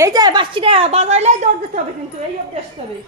এই যে বাঁশিটা বাজাইলে দৌড় দিতে হবে, কিন্তু এই অবধি আসতে হবে।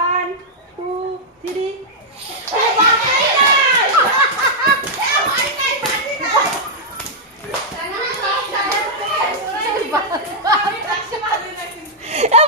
1 2 3।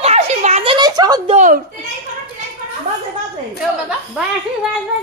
বাঁশি বাজে নাই, সব দৌড় বাজে বাজে বাঁশি বাজবে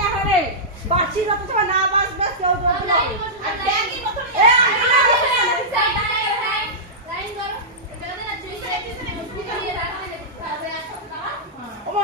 তারপরে বাঁশি যত সময় না বাজবে কেউ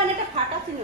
অনেকটা ফাটা ছিল।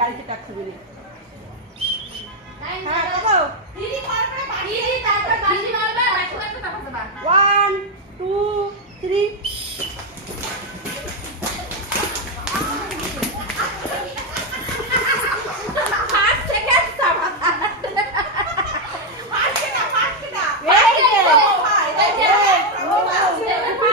গাড়িতে টাকা দিলে One, two, three.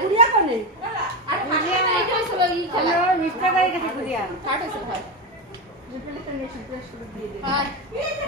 গুড়িয়া কোনে আর গুড়িয়া এইটা সব ই খেলা মিস্টার গাড়ি কাছে গুড়িয়া কাট আছে ভাই রিপ্লেসটা মেশিন প্রেস করে দিয়ে দে ভাই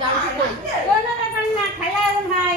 যাও কই না খেলা এখন ভাই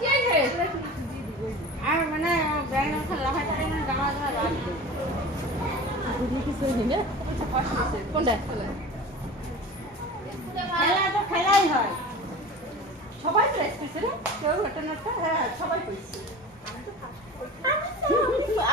কি আছে আর মানে ব্যাংক খেলা ভাই তারে না জামা জামা রাখবে গুড়িয়া কি সই নেবে কোনটা খেলা তো খেলাই হয়, সবাই তো এসেছে রে, কেউ ঘটনাটা হ্যাঁ সবাই কইছে।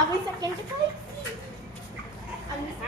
আমি সেকেন্ড খাই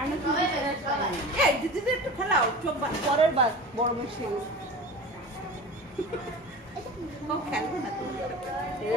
আমি এই দিদি একটু খেলাও চোখ পরের বার বড় মেশিন ও খেলবে না তুমি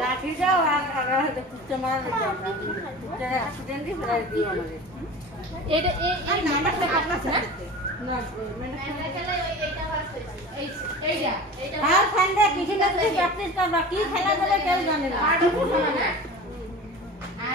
লাঠি যাও আর আগে কুচে মারা যাও না কুচে অ্যাক্সিডেন্টই হয়ে দিও আমাদের এটা এই নাম্বারটা কাটনা আছে না মেন্ডা খেলা এইটা আছে এইটা হ্যাঁ ঠান্ডা কিছু না কিছু প্র্যাকটিস করবা, কি খেলা দেবে কেউ জানে না,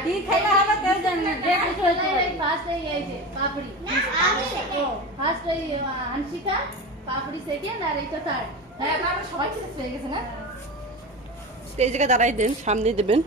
কি খেলা হবে কেউ জানে না, যে কিছু হতে পারে। ফার্স্ট এই যে পাপড়ি, আমি সেকেন্ড, ফার্স্ট এই আনশিকা, পাপড়ি সেকেন্ড, আর এইটা থার্ড। হ্যাঁ আমরা সবাই ঠিক হয়ে গেছে না, এই জায়গায় দাঁড়াই দেন, সামনে দেবেন।